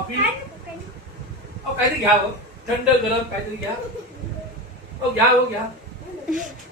Coffee अहो काहीतरी घ्या हो, थंड गरम काहीतरी घ्या. हो घ्या, हो घ्या,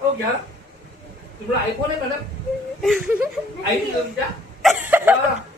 हो घ्या. तुम्हाला आयफोन आहे मॅडम? आई तुमच्या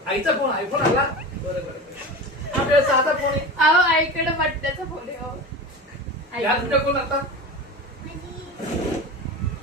आईचा फोन आयफोन आला. बरं बरं आपल्याला साधा फोन आहे. अहो आईकडे बटण्याचा फोन आहे. हो या तुमच्या कोण आता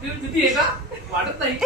दिदी आहे का? वाटत नाही.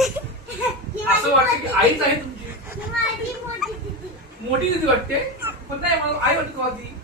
असं वाटतं की आईच आहे तुमची. मोठी दिदी वाटते पण नाही मला आई वाटत का ती.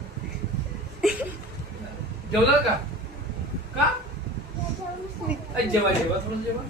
जेवणार का? का जेवा जेवा थोडं जेवा.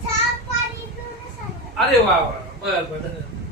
अरे वा वा बर बर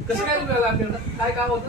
कसं काय तुम्ही आला आपल्याकडं? काय काम होतं?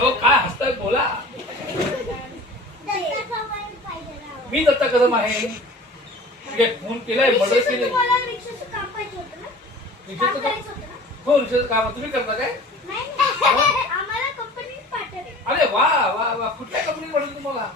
हो काय हसताय बोला. मी दत्ता कदम आहे. फोन केलाय मदत केली. हो रिक्षाचं काम तुम्ही करता काय? अरे वा वा वा कुठल्या कंपनीत पडेल तुम्हाला?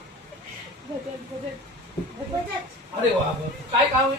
अरे वा काय काम आहे?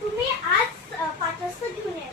तुम्ही आज 5 वाजता घेऊन या.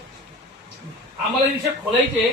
आम्हाला रिक्षा खोलायचे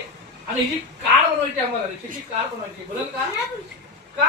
आणि हिची कार बनवायची. आम्हाला रिक्षाची कार बनवायची. बोलेल का? का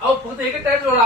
अहो फक्त एकच टायर जोडा.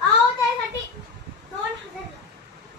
अहो त्यासाठी 2000.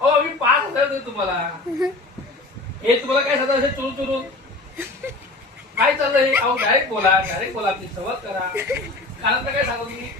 अहो आम्ही 5000 देऊ तुम्हाला. हे तुम्हाला काय साधा असेल चुरून चुरून काय चाललंय? अहो डायरेक्ट बोला आपली संवाद करा. कारण काय सांगा तुम्ही.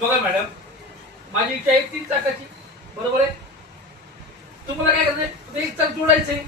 बघा मॅडम माझी इच्छा आहे 3 चाकाची. बरोबर आहे. तुम्हाला काय करायचंय? 1 चाक जोडायचंय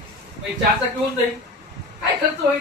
4 चाकी होऊन जाईल. काय खर्च होईल?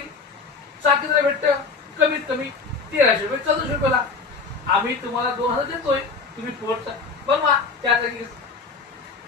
चाकी जरा भेटतं कमीत कमी 1300 रुपये 1400 रुपयाला. आम्ही तुम्हाला 2000 देतोय. तुम्ही फोर्ट बनवा 4 चाकी.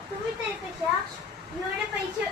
तुम्ही त्यापेक्षा एवढे पैसे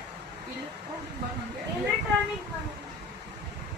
इलेक्ट्रॉनिक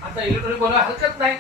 आता इलेक्ट्रॉनिक बनवायला हरकत नाही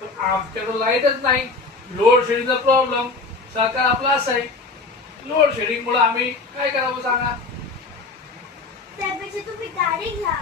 पण आमच्याकडे लाईटच नाही. लोड शेडिंगचा प्रॉब्लेम. सरकार आपला असं आहे लोड शेडिंग मुळे आम्ही काय करावं सांगा. त्यापेक्षा तुम्ही गाडी घ्या.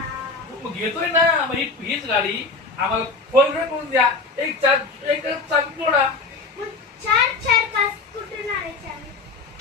मग घेतोय ना मग हीच गाडी आम्हाला 4 व्हीलर करून द्या. एक चाक जोडा. मग 4 का कुठून आणायचे आम्ही?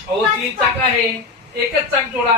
अहो 3 चाक आहे. एकच चाक जोडा.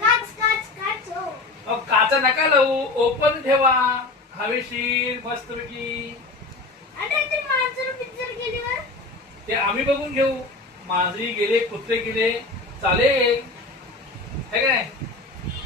काच हो. अहो काचा नका लावू. ओपन ठेवा हवेशीर मस्तपैकी. आणि ते माणसं पिक्चर गेल्यावर ते आम्ही बघून घेऊ. मांजरी गेले कुत्रे गेले चालेल है काय?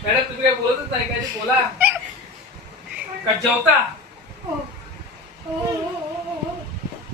मॅडम तुम्ही काय बोलतच नाही काय? बोला का जेवता?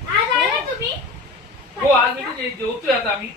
आज आला तुम्ही? हो आज मी जेवतोय आता आम्ही.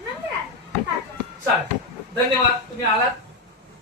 नंतर आला. चालेल धन्यवाद तुम्ही आलात.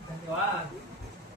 धन्यवाद.